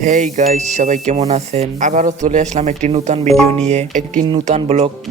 Hey guys, সবাই কেমন আছেন? আবারও চলে আসলাম একটি নতুন ভিডিও নিয়ে, একটি নতুন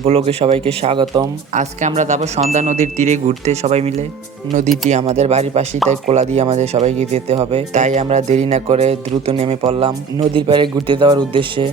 ব্লগে সবাইকে স্বাগতম। আজকে আমরা যাবো সন্ধ্যা নদীর তীরে ঘুরতে সবাই মিলে। নদীটি আমাদের বাড়ির পাশেই, তাই কোলা দিয়ে আমাদের সবাইকে যেতে হবে। তাই আমরা দেরি না করে দ্রুত নেমে পড়লাম নদীর পাড়ে ঘুরতে যাওয়ার উদ্দেশ্যে।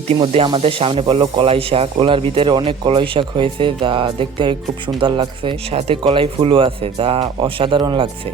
ইতিমধ্যে আমাদের সামনে পড়লো কলাই শাক। কোলার ভিতরে অনেক কলাই শাক হয়েছে, যা দেখতে খুব সুন্দর লাগছে। সাথে কলাই ফুলও আছে, যা অসাধারণ লাগছে।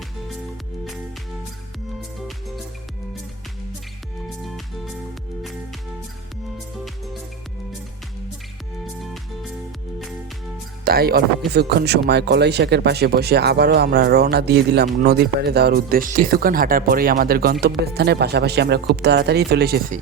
তাই অল্প কিছুক্ষণ সময় কলাই শাকের পাশে বসে আবারও আমরা রওনা দিয়ে দিলাম নদীর পাড়ে যাওয়ার উদ্দেশ্যে। কিছুক্ষণ হাঁটার পরেই আমাদের গন্তব্যস্থানের পাশাপাশি আমরা খুব তাড়াতাড়ি চলে এসেছি।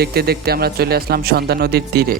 দেখতে দেখতে আমরা চলে আসলাম সন্ধ্যা নদীর তীরে।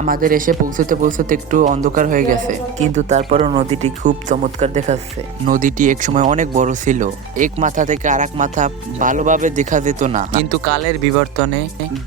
আমাদের এসে পৌঁছতে পৌঁছতে একটু অন্ধকার হয়ে গেছে, কিন্তু তারপরও নদীটি খুব চমৎকার দেখাচ্ছে। নদীটি একসময় অনেক বড় ছিল, এক মাথা থেকে আরেক মাথা ভালোভাবে দেখা যেত না, কিন্তু কালের বিবর্তনে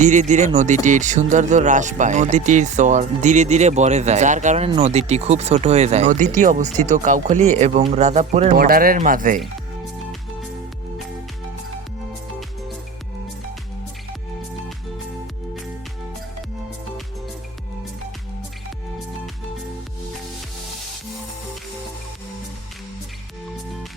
ধীরে ধীরে নদীটির সৌন্দর্য হ্রাস পায়। নদীটির চর ধীরে ধীরে বড়ে যায়, যার কারণে নদীটি খুব ছোট হয়ে যায়। নদীটি অবস্থিত কাউখালী এবং রাজাপুরের বর্ডারের মাঝে।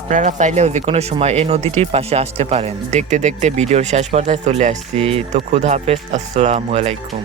আপনারা চাইলেও যে কোনো সময় এই নদীটির পাশে আসতে পারেন। দেখতে দেখতে ভিডিওর শেষ পর্যায়ে চলে আসছি। তো খুদা হাফেজ, আসসালামু আলাইকুম।